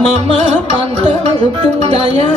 Mama Pantai Ujung Jaya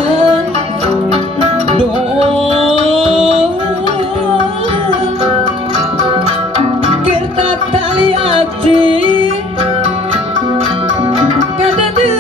Kirta Tali Aji Kadadu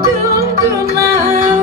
Tuntunan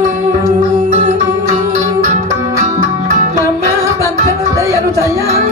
Mama Pantai Daya sayang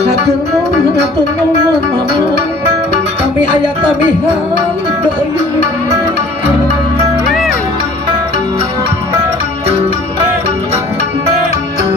Hatur nuhun mama kami ayat tabihan deui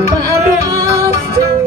padu asih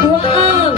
duaan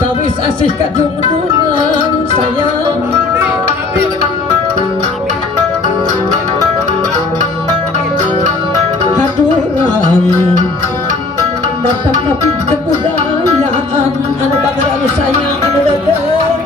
tawis asih kajung dunan sayang haturan datang tapi kebudayaan anu bager anu sayang anu dadeng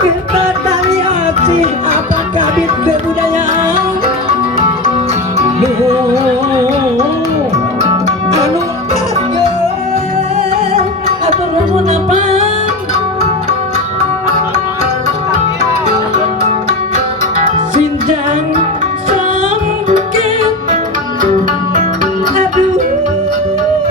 kita tali asih apa kabit kebudayaan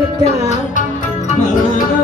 ka malam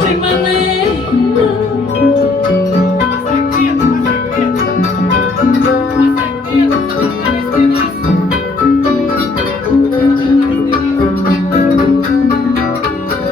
si maneh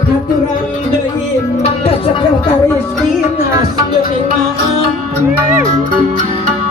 aturan deui ka sekretaris dinas geuningan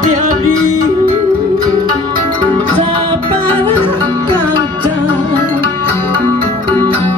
jadi sabarang kanca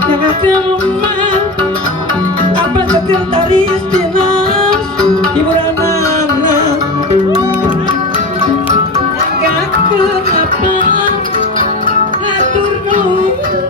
yang kemana apa sekretaris dinas hiburanana agak kenapa atur nuhun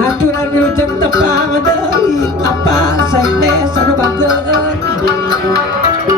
aturan wilujeng tepang deui apa sekte sanubakeun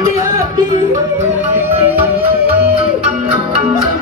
diabdi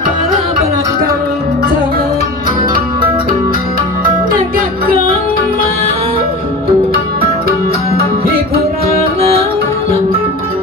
sabaraha kanca jaga kemah hiburanana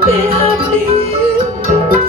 diabdi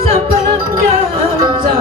sabaraha kanca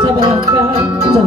sabaraha kanca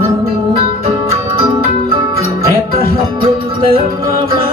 eta hapunten mama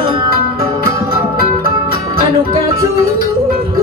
anu kasuhun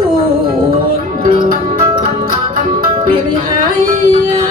pilih aya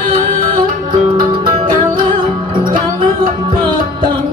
kalau potong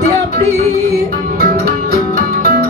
tiap di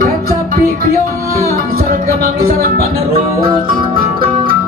kacapi biola sareng gamang sareng panerus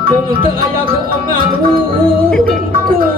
mung teu aya geongan wungkul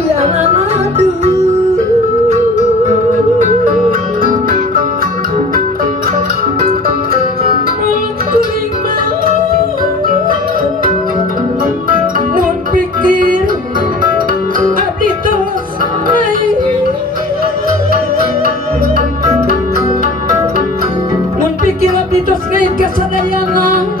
mun pikir abdi tos ngait kasadayangan